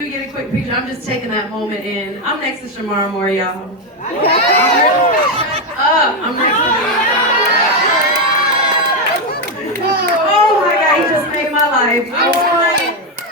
You get a quick picture. I'm just taking that moment in. I'm next to Shemar Moore, y'all. I'm next to Oh my God, he just made my life.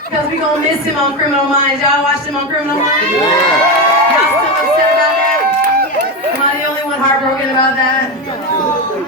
Because we gonna miss him on Criminal Minds. Y'all watched him on Criminal Minds? Y'all still upset about that? Am I the only one heartbroken about that?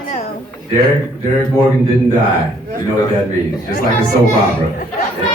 No. Derek Morgan didn't die. You know what that means? Just like a soap opera.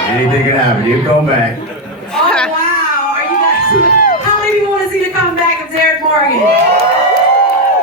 Anything can happen. He'll come back. Oh wow! Are you guys? How many people want to see the comeback of Derek Morgan?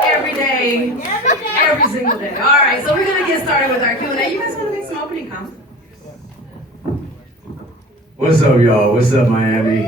Every day, every single day. All right, so we're gonna get started with our Q&A. You guys want to make some opening comments? What's up, y'all? What's up, Miami?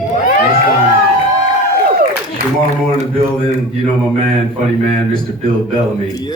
Shemar Moore in the building. You know my man, funny man, Mr. Bill Bellamy.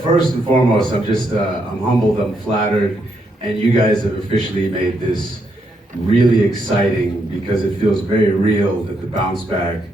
First and foremost, I'm humbled, I'm flattered, and you guys have officially made this really exciting because it feels very real that the bounce back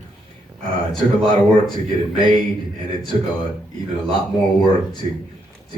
took a lot of work to get it made, and it took even a lot more work to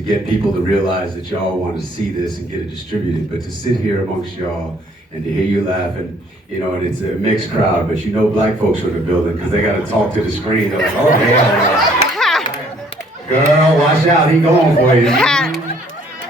get people to realize that y'all want to see this and get it distributed. But to sit here amongst y'all and to hear you laugh, and and it's a mixed crowd, but black folks are in the building because they got to talk to the screen. They're like, oh yeah, girl, watch out, he going for you.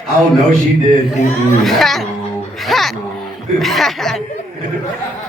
Oh no, she did. That's wrong. That's wrong.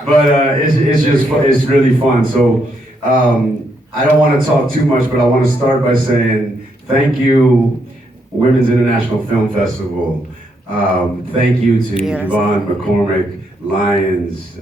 But it's really fun. So I don't want to talk too much, but I want to start by saying thank you, Women's International Film Festival. Thank you to Yvonne McCormick, Lyons,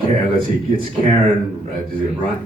it's Karen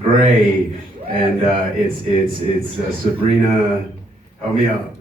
Gray, and it's Sabrina. Help me out.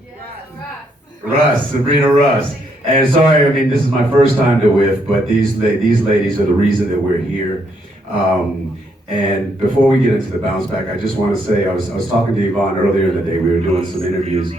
Sabrina Russ. And sorry, this is my first time to Wiff, but these ladies are the reason that we're here. And before we get into the bounce back, I just want to say, I was talking to Yvonne earlier in the day, we were doing some interviews,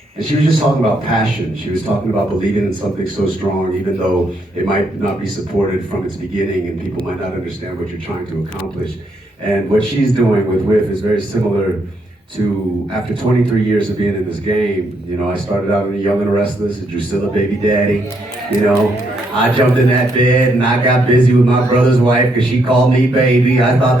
and she was just talking about passion. She was talking about believing in something so strong, even though it might not be supported from its beginning and people might not understand what you're trying to accomplish. And what she's doing with Wiff is very similar to, after 23 years of being in this game, I started out in the Young and Restless, a Drusilla baby daddy, I jumped in that bed and I got busy with my brother's wife because she called me baby. I thought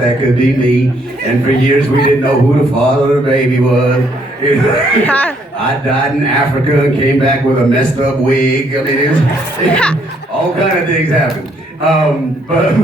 that could be me. And for years we didn't know who the father of the baby was. I died in Africa and came back with a messed up wig. All kind of things happened. But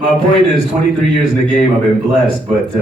my point is, 23 years in the game, I've been blessed, but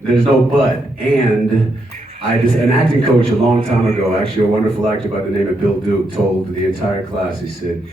there's no but. And an acting coach a long time ago, actually a wonderful actor by the name of Bill Duke, told the entire class, he said,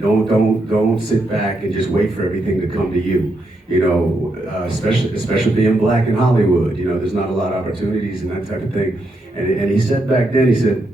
don't sit back and just wait for everything to come to you. Especially being black in Hollywood, there's not a lot of opportunities and that type of thing. And he said back then, he said,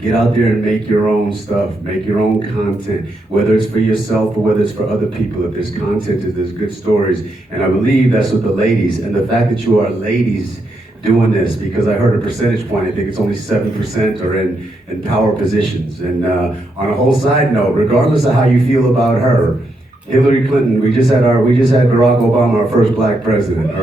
get out there and make your own stuff, make your own content, whether it's for yourself or whether it's for other people. If there's content, if there's good stories. And I believe that's what the ladies, and the fact that you are ladies doing this, because I heard a percentage point, I think it's only 7% are in power positions. And on a whole side note, regardless of how you feel about her, Hillary Clinton, we just had Barack Obama, our first black president, all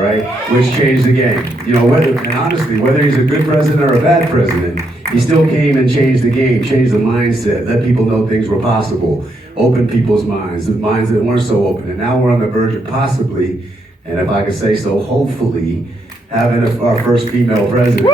right? Which changed the game. And honestly, whether he's a good president or a bad president, he still came and changed the game, changed the mindset, let people know things were possible, opened people's minds, the minds that weren't so open. And now we're on the verge of possibly, and if I could say so, hopefully, having our first female president.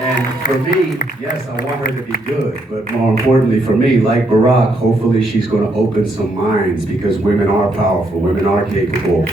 And for me, yes, I want her to be good, but more importantly for me, like Barack, hopefully she's going to open some minds, because women are powerful, women are capable,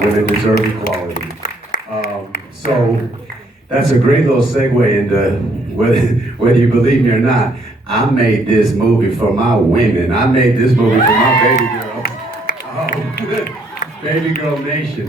women deserve equality. So that's a great little segue into whether you believe me or not, I made this movie for my women. I made this movie for my baby girls. Baby Girl Nation.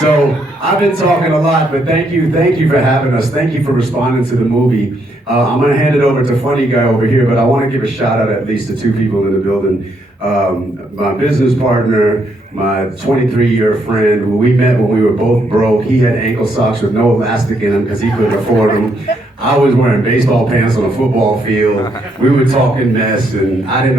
So I've been talking a lot, but thank you for having us. Thank you for responding to the movie. I'm gonna hand it over to funny guy over here, but I want to give a shout out at least to two people in the building. My business partner, my 23-year friend, who we met when we were both broke. He had ankle socks with no elastic in them because he couldn't afford them. I was wearing baseball pants on a football field. We were talking mess, and I didn't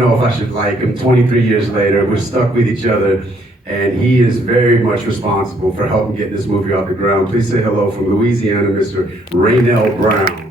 know if I should like him. 23 years later, we're stuck with each other. And he is very much responsible for helping get this movie off the ground. Please say hello from Louisiana, Mr. Raynell Brown.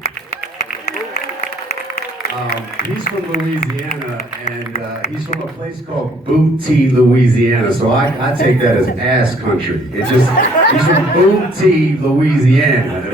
He's from Louisiana, and he's from a place called Booty, Louisiana. So I take that as ass country. It's just, he's from Booty, Louisiana.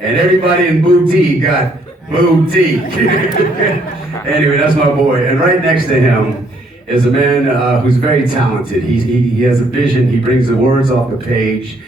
And everybody in Booty got booty. Anyway, that's my boy. And right next to him is a man who's very talented. He has a vision. He brings the words off the page.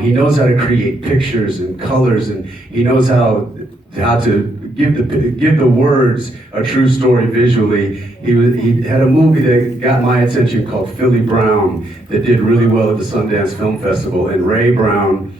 He knows how to create pictures and colors, and he knows how to give the words a true story visually. He had a movie that got my attention called Philly Brown that did really well at the Sundance Film Festival, and Ray Brown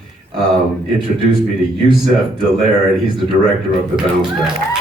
introduced me to Yusef Dallaire, and he's the director of The Bounce Back.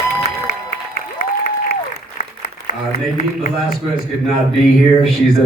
Nadine Velasquez could not be here. She's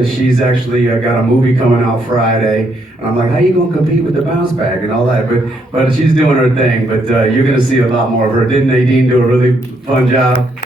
actually got a movie coming out Friday, and I'm like, how you gonna compete with The Bounce Back and all that? But she's doing her thing. But you're gonna see a lot more of her. Didn't Nadine do a really fun job?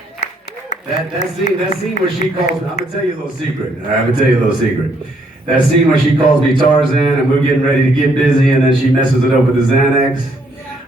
That scene where she calls me. I'm gonna tell you a little secret. All right, I'm gonna tell you a little secret. That scene when she calls me Tarzan and we're getting ready to get busy, and then she messes it up with the Xanax.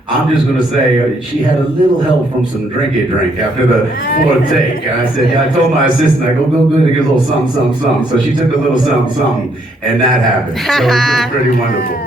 I'm just gonna say she had a little help from some drinky drink after the fourth take. And I told my assistant, I go to get a little something. So she took a little something, and that happened. So it was pretty wonderful.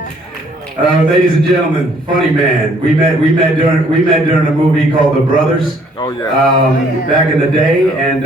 Ladies and gentlemen, funny man. We met during a movie called The Brothers. Oh yeah. Back in the day, and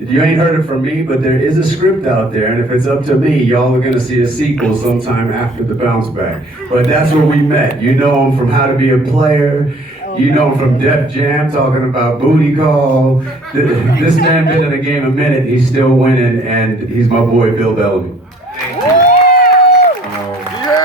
you ain't heard it from me, but there is a script out there, and if it's up to me, y'all are gonna see a sequel sometime after The Bounce Back. But that's where we met. You know him from How to Be a Player. You know him from Def Jam, talking about Booty Call. This man been in the game a minute. He's still winning, and he's my boy, Bill Bellamy. Thank you.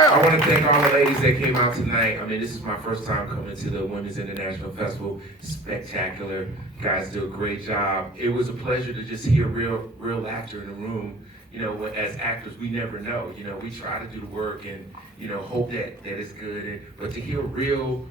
I want to thank all the ladies that came out tonight. I mean, this is my first time coming to the Women's International Festival. Spectacular. You guys do a great job. It was a pleasure to just hear real laughter in the room. You know, as actors, we never know. You know, we try to do the work and, you know, hope that it's good. But to hear real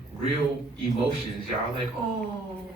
emotions, y'all like, oh,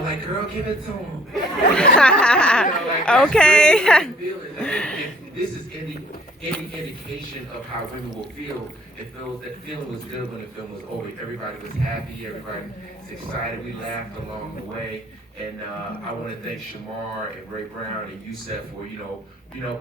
like, girl, give it to him. You know, like, okay. If this is any indication of how women will feel, that feeling was good when the film was over. Everybody was happy, everybody was excited, we laughed along the way. And I want to thank Shemar and Ray Brown and Yusef for, you know,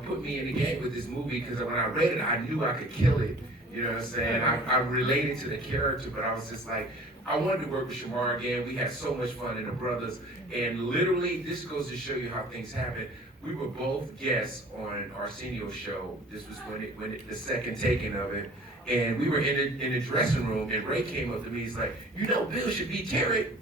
put me in the game with this movie, because when I read it, I knew I could kill it. You know what I'm saying? I related to the character, but I was just like, I wanted to work with Shemar again. We had so much fun in The Brothers, and literally, this goes to show you how things happen. We were both guests on Arsenio's show. This was when the second taking of it, and we were in the dressing room, and Ray came up to me. He's like, you know, Bill should be Terry.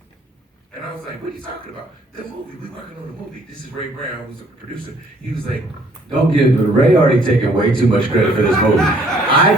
And I was like, what are you talking about? The movie, we working on the movie. This is Ray Brown, who's a producer. He was like, don't give Ray already taking way too much credit for this movie. I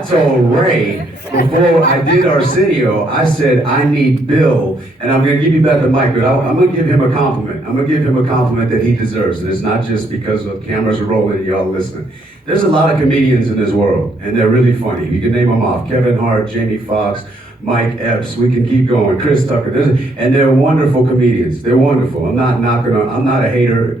told Ray before I did Arsenio, I said I need Bill, and I'm gonna give you back the mic, but I'm gonna give him a compliment. I'm gonna give him a compliment that he deserves, and it's not just because the cameras are rolling and y'all listening. There's a lot of comedians in this world, and they're really funny. You can name them off: Kevin Hart, Jamie Foxx, Mike Epps, we can keep going, Chris Tucker, and they're wonderful comedians. They're wonderful. I'm not a hater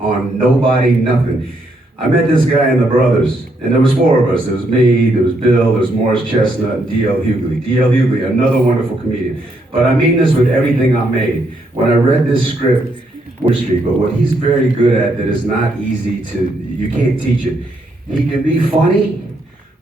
on nobody, nothing. I met this guy in The Brothers, and there was four of us. There was me, there was Bill, there was Morris Chestnut, and D.L. Hughley. D.L. Hughley, another wonderful comedian. But I mean this with everything I made. When I read this script, Wood Street, but what he's very good at that is not easy you can't teach it. He can be funny,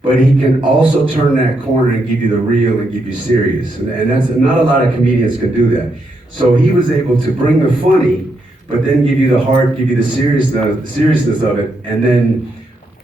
but he can also turn that corner and give you the real and give you serious. And that's not a lot of comedians can do that. So he was able to bring the funny, but then give you the heart, give you the seriousness of it. And then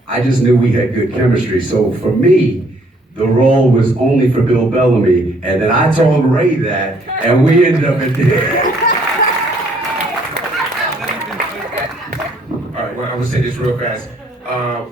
I just knew we had good chemistry. So for me, the role was only for Bill Bellamy. And then I told Ray that, and we ended up in all right, well, I'm gonna say this real fast.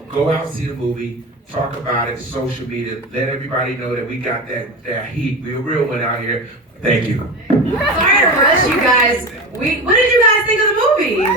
Go out and see the movie. Talk about it, social media, let everybody know that we got that heat. We're a real one out here. Thank you. Sorry to rush you guys. What did you guys think of the movie? I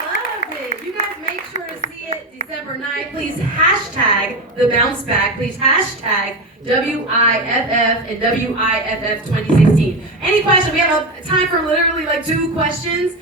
loved it. You guys make sure to see it December 9th. Please hashtag The Bounce Back. Please hashtag WIFF and WIFF 2016. Any questions? We have time for literally like 2 questions.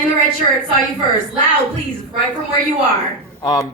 In the red shirt, saw you first. Loud, please, right from where you are.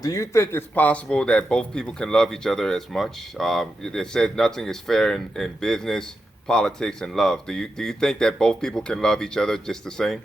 Do you think it's possible that both people can love each other as much? They said nothing is fair in business, politics and love. Do you think that both people can love each other just the same?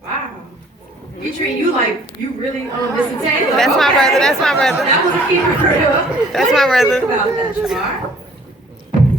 Wow. We treat you like you really Mr. Taylor. That's my brother. That's my brother. That was a keep it real. That's What my do you think brother. about that, Shemar?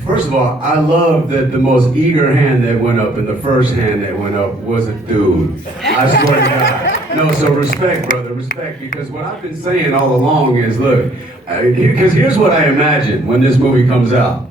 First of all, I love that the most eager hand that went up and the first hand that went up was a dude. I swear to God. No, so respect, brother, respect. Because what I've been saying all along is, look, because here's what I imagine when this movie comes out.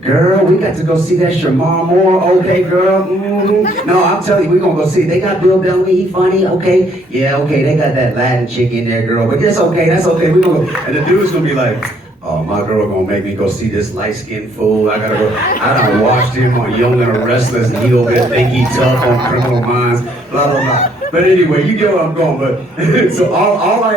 Girl, we got to go see that Shemar Moore. Okay, girl. Mm-hmm. No, I'm telling you, we're going to go see. They got Bill Bellamy. He funny. Okay. Yeah, okay. They got that Latin chick in there, girl. But that's okay. That's okay. We're going to go. And the dude's going to be like, oh, my girl gonna make me go see this light-skinned fool. I gotta go. I done watched him on Young and the Restless, and he over there think he tough on Criminal Minds, blah, blah, blah. But anyway, you get where I'm going. But so all I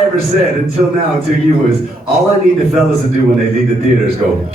ever said until now, to you, is all I need the fellas to do when they leave the theater is go,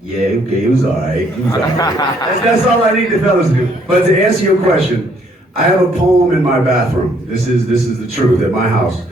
yeah, okay, it was all right. It was all right. That's all I need the fellas to do. But to answer your question, I have a poem in my bathroom. This is the truth at my house.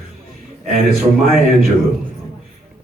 And it's from Maya Angelou.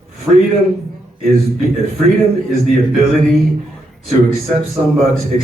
Freedom is the ability to accept somebody.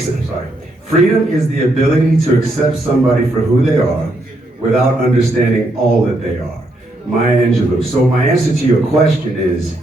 Freedom is the ability to accept somebody for who they are without understanding all that they are. Maya Angelou. So my answer to your question is,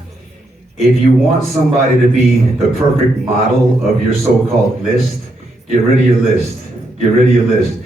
if you want somebody to be the perfect model of your so-called list, get rid of your list. Get rid of your list.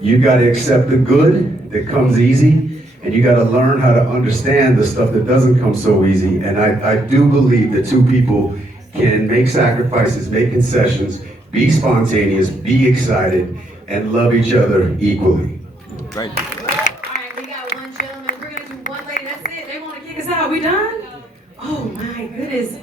You got to accept the good that comes easy. And you got to learn how to understand the stuff that doesn't come so easy. And I do believe that two people can make sacrifices, make concessions, be spontaneous, be excited, and love each other equally. Thank you. All right, we got one gentleman. We're going to do one lady. That's it. They want to kick us out. We done? Oh, my goodness.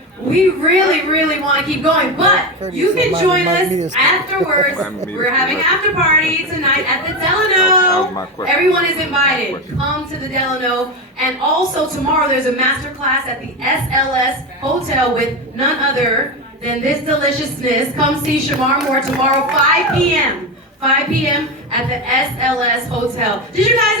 We really, really want to keep going, but you can join us afterwards. We're having after party tonight at the Delano. Everyone is invited. Come to the Delano. And also tomorrow there's a master class at the SLS Hotel with none other than this deliciousness. Come see Shemar Moore tomorrow, 5 p.m. 5 p.m. at the SLS Hotel. Did you guys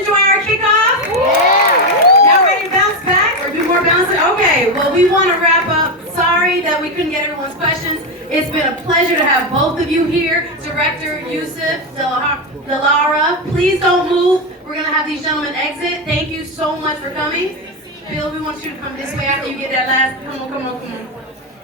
enjoy our kickoff? Yeah. Y'all ready to bounce back or do more bouncing? Okay, well, we want to wrap up. Sorry that we couldn't get everyone's questions. It's been a pleasure to have both of you here. Director Yusuf Delara, please don't move. We're going to have these gentlemen exit. Thank you so much for coming. Bill, we want you to come this way after you get that last. Come on.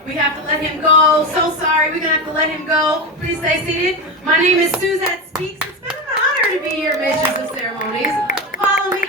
We have to let him go. So sorry, we're going to have to let him go. Please stay seated. My name is Suzette Speaks. It's been an honor to be your mistress of ceremonies. Follow me.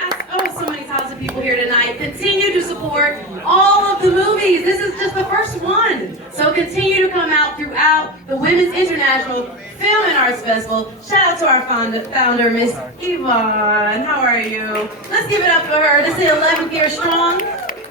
So many talented people here tonight. Continue to support all of the movies. This is just the first one. So continue to come out throughout the Women's International Film and Arts Festival. Shout out to our founder, Miss Yvonne. How are you? Let's give it up for her. This is 11th year strong.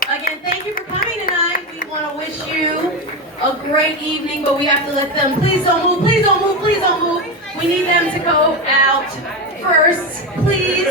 Again, thank you for coming tonight. We want to wish you a great evening, but we have to let them. Please don't move. Please don't move. Please don't move. We need them to go out first, please.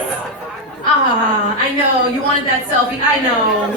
I know, you wanted that selfie, I know.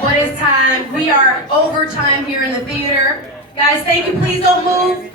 But it's time, we are over time here in the theater. Guys, thank you, please don't move,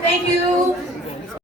thank you.